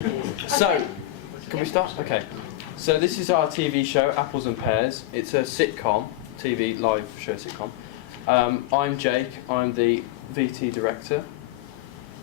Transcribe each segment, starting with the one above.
So, can we start? Okay. So this is our TV show, Apples and Pears. It's a sitcom, TV live show sitcom. I'm Jake. I'm the VT director.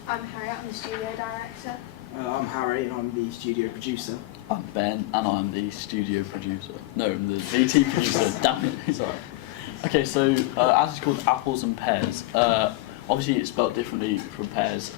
I'm Harriet. I'm the studio director. I'm Harry, and I'm the studio producer. I'm Ben, and I'm the studio producer. No, I'm the VT producer. Damn it. Sorry. Okay, so as it's called Apples and Pears, obviously it's spelled differently from pears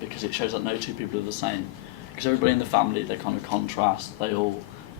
because it shows that no two people are the same. Because everybody in the family, they kind of contrast.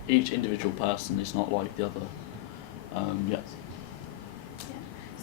Each individual person is not like the other. Yeah.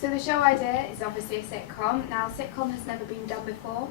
So the show idea is obviously a sitcom. Now, sitcom has never been done before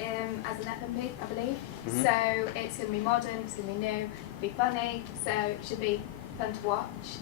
as an FMP, I believe. Mm-hmm. So it's going to be modern, it's going to be new, be funny, so it should be fun to watch.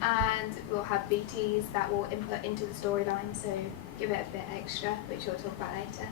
And we'll have VTs that will input into the storyline, so give it a bit extra, which we'll talk about later.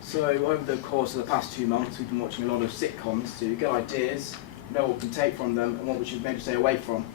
So over the course of the past 2 months, we've been watching a lot of sitcoms to get ideas, know what we can take from them, and what we should maybe stay away from.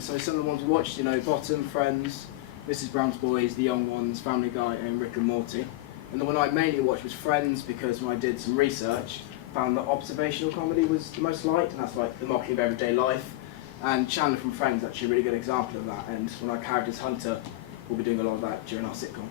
So some of the ones we watched, Bottom, Friends, Mrs. Brown's Boys, The Young Ones, Family Guy, and Rick and Morty. And the one I mainly watched was Friends, because when I did some research, found that observational comedy was the most liked, and that's like the mocking of everyday life. And Chandler from Friends is actually a really good example of that, and one of our characters, Hunter, will be doing a lot of that during our sitcom.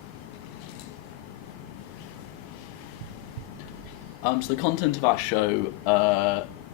So the content of our show,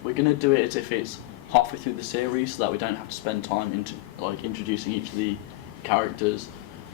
we're going to do it as if it's halfway through the series, so that we don't have to spend time introducing each of the characters.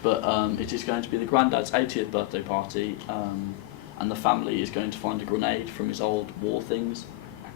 But it is going to be the granddad's 80th birthday party, and the family is going to find a grenade from his old war things,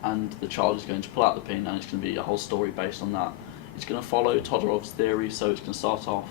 and the child is going to pull out the pin, and it's going to be a whole story based on that. It's going to follow Todorov's theory, so it's going to start off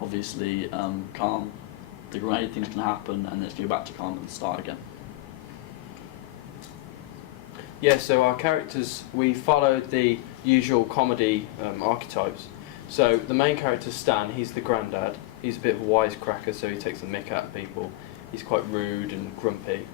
obviously calm, the grenade thing's going to happen, and then it's going to go back to calm and start again. Yeah, so our characters, we followed the usual comedy archetypes. So the main character, Stan, he's the granddad. He's a bit of a wisecracker, so he takes the mick out of people. He's quite rude and grumpy.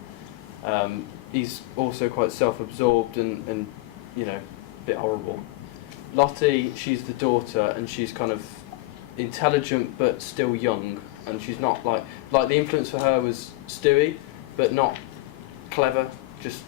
He's also quite self-absorbed and a bit horrible. Lottie, she's the daughter, and she's kind of intelligent but still young. And she's not like the influence for her was Stewie, but not clever, just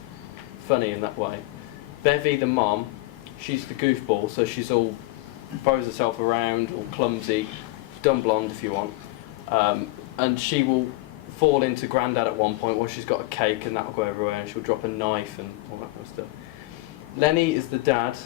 funny in that way. Bevy, the mom, she's the goofball, so she's all throws herself around, all clumsy, dumb blonde if you want, and she will fall into Grandad at one point while she's got a cake, and that'll go everywhere, and she'll drop a knife and all that kind of stuff. Lenny is the dad.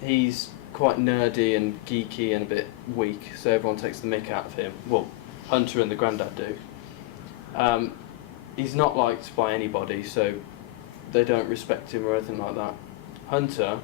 He's quite nerdy and geeky and a bit weak, so everyone takes the mick out of him. Well, Hunter and the Grandad do. He's not liked by anybody, so they don't respect him or anything like that. Hunter,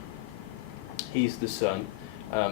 he's the son.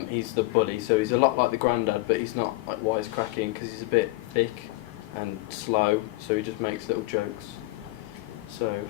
He's the bully, so he's a lot like the granddad, but he's not like wisecracking because he's a bit thick and slow, so he just makes little jokes. So,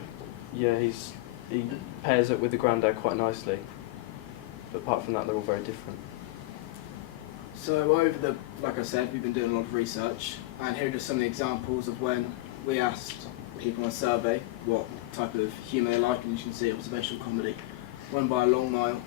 yeah, he pairs up with the granddad quite nicely. But apart from that, they're all very different. So like I said, we've been doing a lot of research, and here are just some of the examples of when we asked people on a survey what type of humour they like, and you can see observational comedy won by a long mile.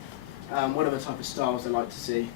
Whatever type of styles they like to see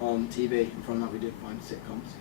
on TV, and from that we did find sitcoms.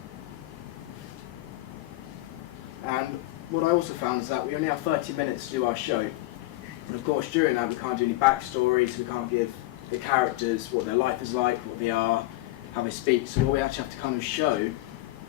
And what I also found is that we only have 30 minutes to do our show, and of course during that we can't do any backstories, we can't give the characters what their life is like, what they are, how they speak. So what we actually have to kind of show,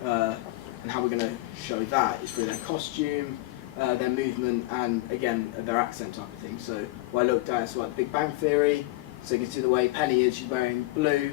and how we're going to show that is through their costume, their movement, and again their accent type of thing. So what I looked at is like the Big Bang Theory. So you can see the way Penny is, she's wearing blue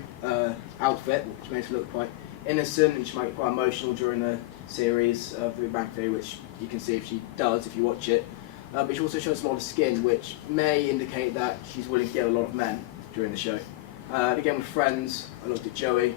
outfit, which makes her look quite innocent, and she might get quite emotional during the series of the Big Bang Theory, which you can see if she does if you watch it. But she also shows a lot of skin, which may indicate that she's willing to get a lot of men during the show. Again with Friends, I looked at Joey.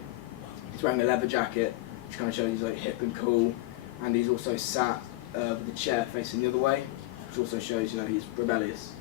He's wearing a leather jacket, which kind of shows he's like hip and cool, and he's also sat with the chair facing the other way, which also shows he's rebellious.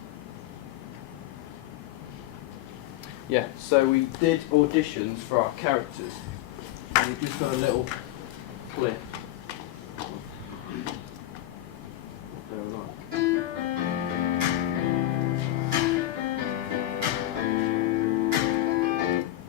Yeah, so we did auditions for our characters, and we've just got a little clip.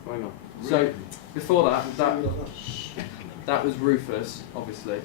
Hang on. So before that was Rufus, obviously,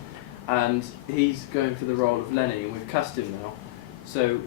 and he's going for the role of Lenny, and we've cast him now. So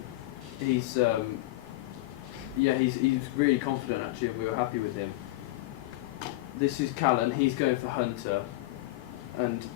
he's really confident actually, and we were happy with him. This is Callan. He's going for Hunter, and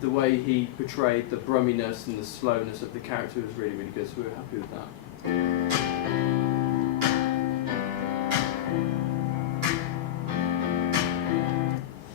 the way he portrayed the brumminess and the slowness of the character was really, really good. So we were happy with that.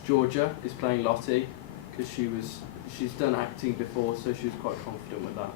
Georgia is playing Lottie because she's done acting before, so she was quite confident with that.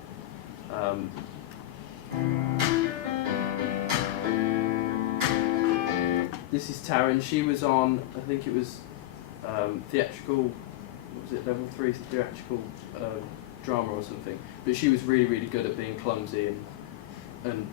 This is Taryn. She was on, I think it was theatrical, what was it, level 3 theatrical drama or something. But she was really, really good at being clumsy and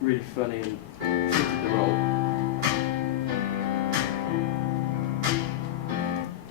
really funny, and she did the role.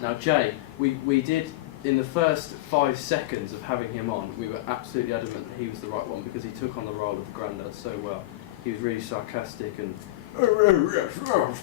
Now Jay, we did, in the first 5 seconds of having him on, we were absolutely adamant that he was the right one because he took on the role of the granddad so well. He was really sarcastic and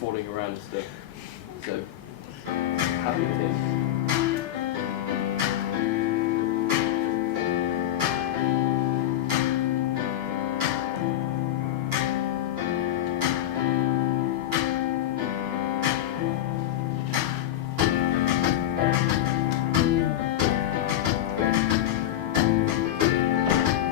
falling around and stuff. So, happy with him.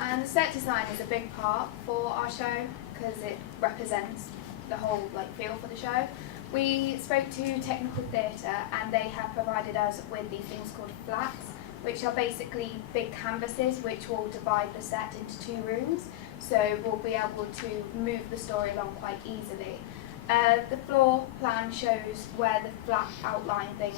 And the set design is a big part for our show because it represents the whole feel for the show. We spoke to Technical Theatre and they have provided us with these things called flats, which are basically big canvases which will divide the set into 2 rooms, so we'll be able to move the story along quite easily. The floor plan shows where the flat outline thing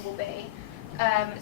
will be.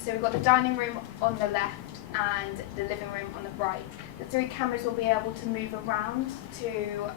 So we've got the dining room on the left and the living room on the right. The 3 cameras will be able to move around to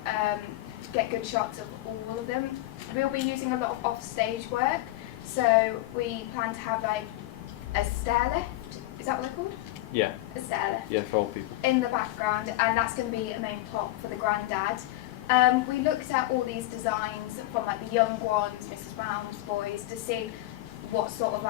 get good shots of all of them. We'll be using a lot of off-stage work, so we plan to have a stair lift, is that what they're called? Yeah. A stair lift. Yeah, for old people. In the background, and that's going to be a main plot for the granddad. We looked at all these designs from the young ones, Mrs. Brown's boys, to see what sort of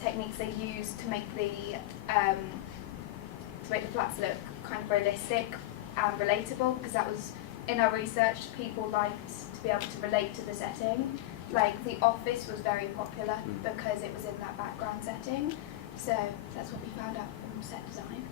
techniques they use to make the flats look kind of realistic and relatable, because that was in our research, people liked to be able to relate to the setting. The Office was very popular because it was in that background setting, so that's what we found out from set design.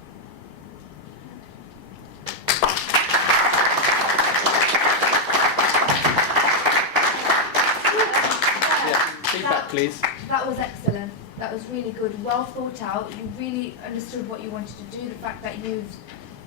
Feedback, please. That was excellent. That was really good. Well thought out. You really understood what you wanted to do. The fact that you've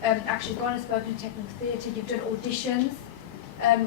actually gone and spoken to Technical Theatre, you've done auditions,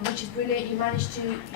which is brilliant. You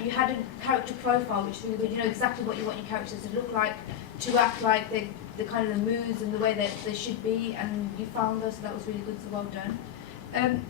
you had a character profile, which is really good. You know exactly what you want your characters to look like, to act like the kind of the moods and the way that they should be, and you found those, so that was really good, so well done.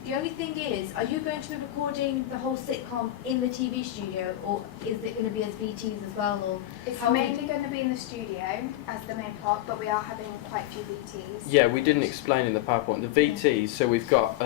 The only thing is, are you going to be recording the whole sitcom in the TV studio, or is it going to be as VTs as well? Or it's mainly going to be in the studio as the main plot, but we are having quite a few VTs. Yeah, we didn't explain in the PowerPoint. The VTs, so we've got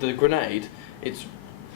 the grenade, it's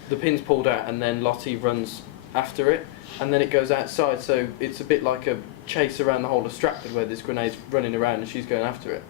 the pin's pulled out and then Lottie runs after it and then it goes outside, so it's a bit like a chase around the whole of Stratford where this grenade's running around and she's going after it.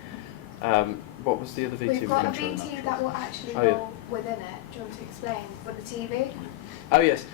What was the other VT? We've got a VT that will actually go within it. Do you want to explain? For the TV? Oh yes.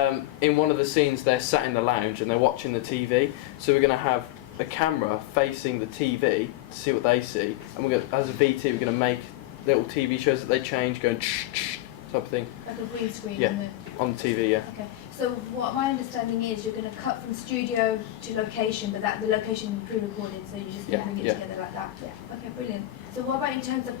In one of the scenes they're sat in the lounge and they're watching the TV, so we're going to have a camera facing the TV to see what they see, and we're going to, as a VT we're going to make little TV shows that they change, going type of thing. like a green screen? Yeah, on the TV, yeah. Okay. So what my understanding is, you're going to cut from studio to location, but the location is pre-recorded, so you're just going to bring it together like that. Yeah. Okay, brilliant. So what about in terms of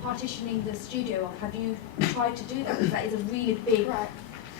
partitioning the studio off? Have you tried to do that? Because that is a really big. Right.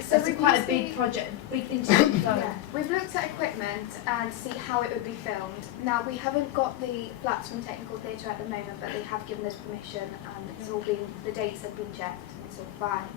So it's quite a big project, big thing to do. Yeah. We've looked at equipment and see how it would be filmed. Now we haven't got the flats from Technical Theatre at the moment, but they have given us permission and it's all been, the dates have been checked and it's all fine.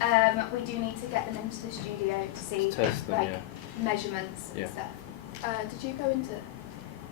We do need to get them into the studio to see Test them, like yeah. measurements Yeah. and stuff. Did you go into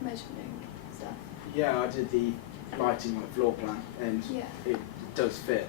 measuring stuff? Yeah, I did the lighting on the floor plan, and Yeah. it does fit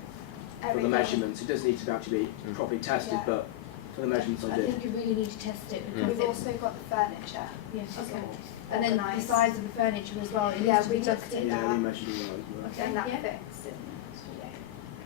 for the Everything. measurements. It does need to actually be properly tested, Yeah. but for the measurements I I did. think you really need to test it because We've it, also got the furniture. yes, as okay. well, And then the organised. size of the furniture as well. It Yeah, needs to we be looked looked at at. Yeah, that. we measured all that as well. Okay. And that Yeah. fits in the studio.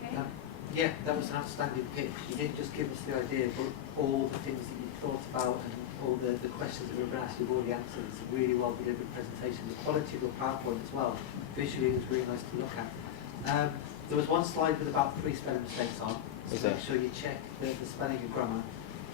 Okay. Yeah, that was an outstanding pitch. You didn't just give us the idea, but all the things that you thought about and all the questions that were asked, you've already answered. It's a really well delivered presentation. The quality of your PowerPoint as well, visually, was really nice to look at. There was one slide with about 3 spelling mistakes on, so Is make there? sure you check the spelling and grammar.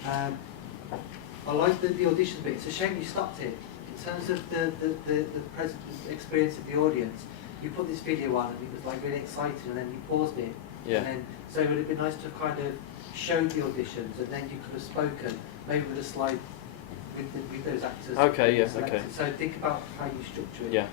I like the audition bit. It's a shame you stopped it. In terms of the present experience of the audience, you put this video on and it was like really exciting, and then you paused it. Yeah. And then, so it would have been nice to have kind of showed the auditions, and then you could have spoken, maybe with a slide with those actors. Okay, yeah, selected. okay. So think about how you structure it. Yeah.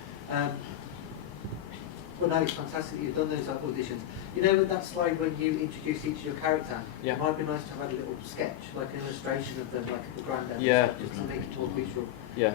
Well, no, it's fantastic that you've done those auditions. You know, with that slide when you introduce each of your character, Yeah. it might be nice to have had a little sketch, like an illustration of them, like the granddad, Yeah. just to make it more visual. Yeah.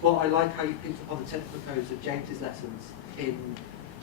But I like how you picked up on the technical codes of James's lessons in,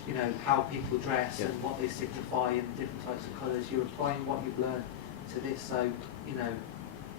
you know, how people dress Yeah. and what they signify and different types of colours. You're applying what you've learned to this, so, you know,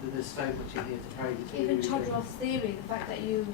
there's so much in here to praise. It's really, Even really good. Todorow's theory, the fact that you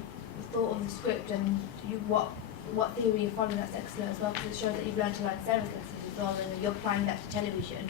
thought of the script and you what theory you're following, that's excellent as well, because it shows that you've learned to learn Sarah's lessons as well, and you're applying that to television.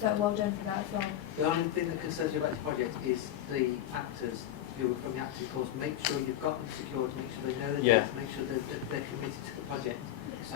So well done for that as well. The only thing that concerns me about this project is the actors who are from the acting course. Make sure you've got them secured, make sure they know the Yeah. dates, make sure that they're committed to the project.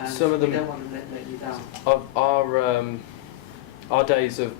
Some of them- We don't want to let you down. Our days of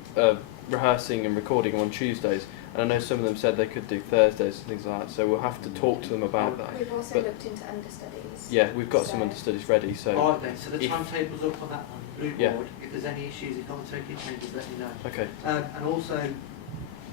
rehearsing and recording are on Tuesdays, and I know some of them said they could do Thursdays and things like that. So we'll have to talk to them about that. We've also But- looked into understudies. Yeah, we've got some So- understudies ready. So All right then, so the if- timetable's up on that one, blue Yeah. board. If there's any issues, if you want to make any changes, let me know. okay. And also,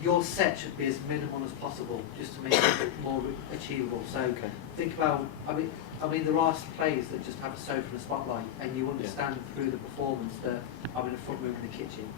your set should be as minimal as possible, just to make it more achievable. So Okay. think about, I mean, there are plays that just have a sofa and a spotlight, and you understand through the performance that I'm in the front room in the kitchen.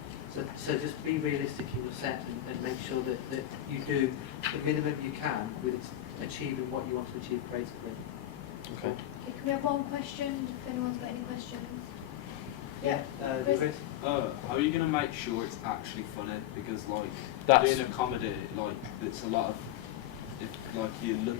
So just be realistic in your set and make sure that you do the minimum you can with achieving what you want to achieve creatively. Okay. Okay, can we have one question, if anyone's got any questions? Chris? Chris? How are you going to make sure it's actually funny? Because like That's- doing a comedy, like it's a lot of, if you look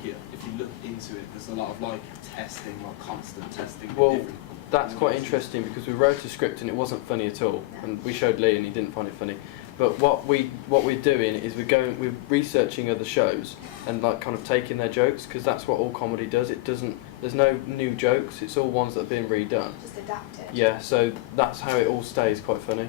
into it, there's a lot of like testing, like constant testing. with Well, different That's quite audiences. interesting because we wrote a script and it wasn't funny at all, and we showed Lee and he didn't find it funny. But what we're doing is we're researching other shows and like kind of taking their jokes, because that's what all comedy does. There's no new jokes. It's all ones that are being redone. Just adapt it. Yeah, so that's how it all stays quite funny.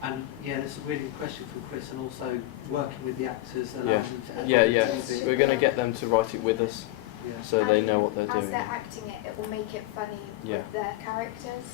And yeah, that's a really good question from Chris, and also working with the actors, allowing Yeah. them to Yeah, adapt yeah. to the- We're going to get them to write it with us, Yeah. so they And know what they're As doing. they're acting it, it will make it funny Yeah. with their characters.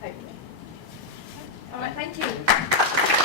Hopefully. Alright, thank you.